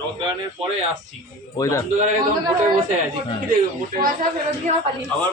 Rock গার্ডেনের পরে আসছি, অন্ধকারে একদম বোটে বসে আছি, কি দেখবো বোটে আবার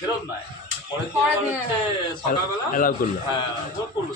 ফেরত নয়, পরের দিন হচ্ছে সকালবেলা অ্যালাউ করলো। হ্যাঁ ভোট করলো,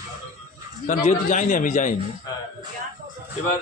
কারণ যেহেতু যাইনি, আমি যাইনি। হ্যাঁ এবার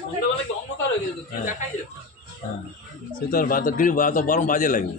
সন্ধ্যাবেলা কি অন্ধকার হয়ে গেছে, কি দেখাই যাচ্ছে। হ্যাঁ, সে তো আর কিছু বরং বাজে লাগবে।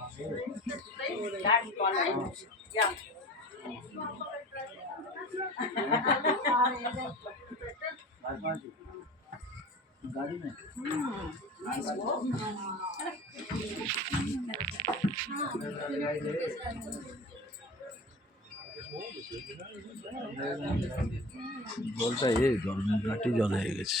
জলটা জল ঘাটি জল হয়ে গেছে।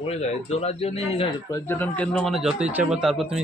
পড়ে যায় তোলার জন্যই পর্যটন কেন্দ্র মানে যত ইচ্ছা পাবে, তারপর তুমি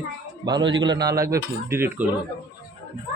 ভালো যেগুলো না লাগবে ডিলিট করে দেবে,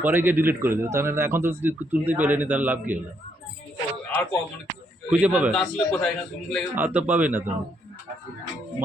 পরে গিয়ে ডিলিট করে দেবে। তাহলে এখন তো তুলতে পেলেনি, তাহলে লাভ কি হলো? আর মানে খুঁজে পাবে আসলে কোথায় আর তো পাবে না। তো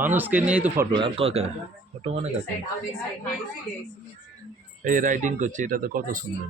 মানুষকে নিয়েই তো ফটো, আর কাকে ফটো মানে কাকে? এই রাইডিং করছে, এটা তো কত সুন্দর।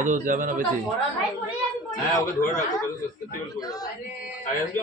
এত যাবে না বেশি। হ্যাঁ ওকে ধরে রাখো, টেবিল করে রাখো, আগে আসবে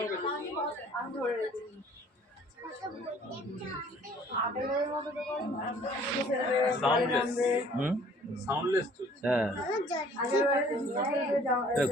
সাউন্ডলেস। হ্যাঁ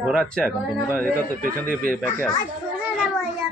ঘোরাচ্ছে এখন তোমরা, এটা তো পেছন দিয়ে ব্যাকে আসছে,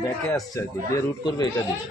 ব্যাকে আসছে আর কি, যে রুট করবে এটা দিয়ে।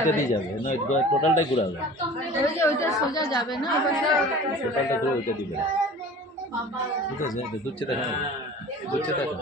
এটা দিয়ে যাবে না, টোটালটাই ঘুরাবে, টোটালটা ঘুরে ওইটা দিবে। ঠিক আছে, ঘুরছে দেখো, ঘুরছে দেখো,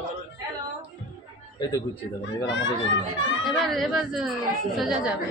এই তো ঘুরছে দেখো। এবার আমাদের এবার সোজা যাবে।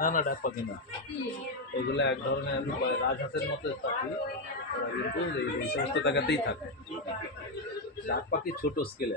না না, ডাক পাখি না, ওইগুলো এক ধরনের রাজহাঁসের মতো পাখি, ওরা কিন্তু এই সমস্ত জায়গাতেই থাকে। ডাক পাখি ছোট স্কেলে।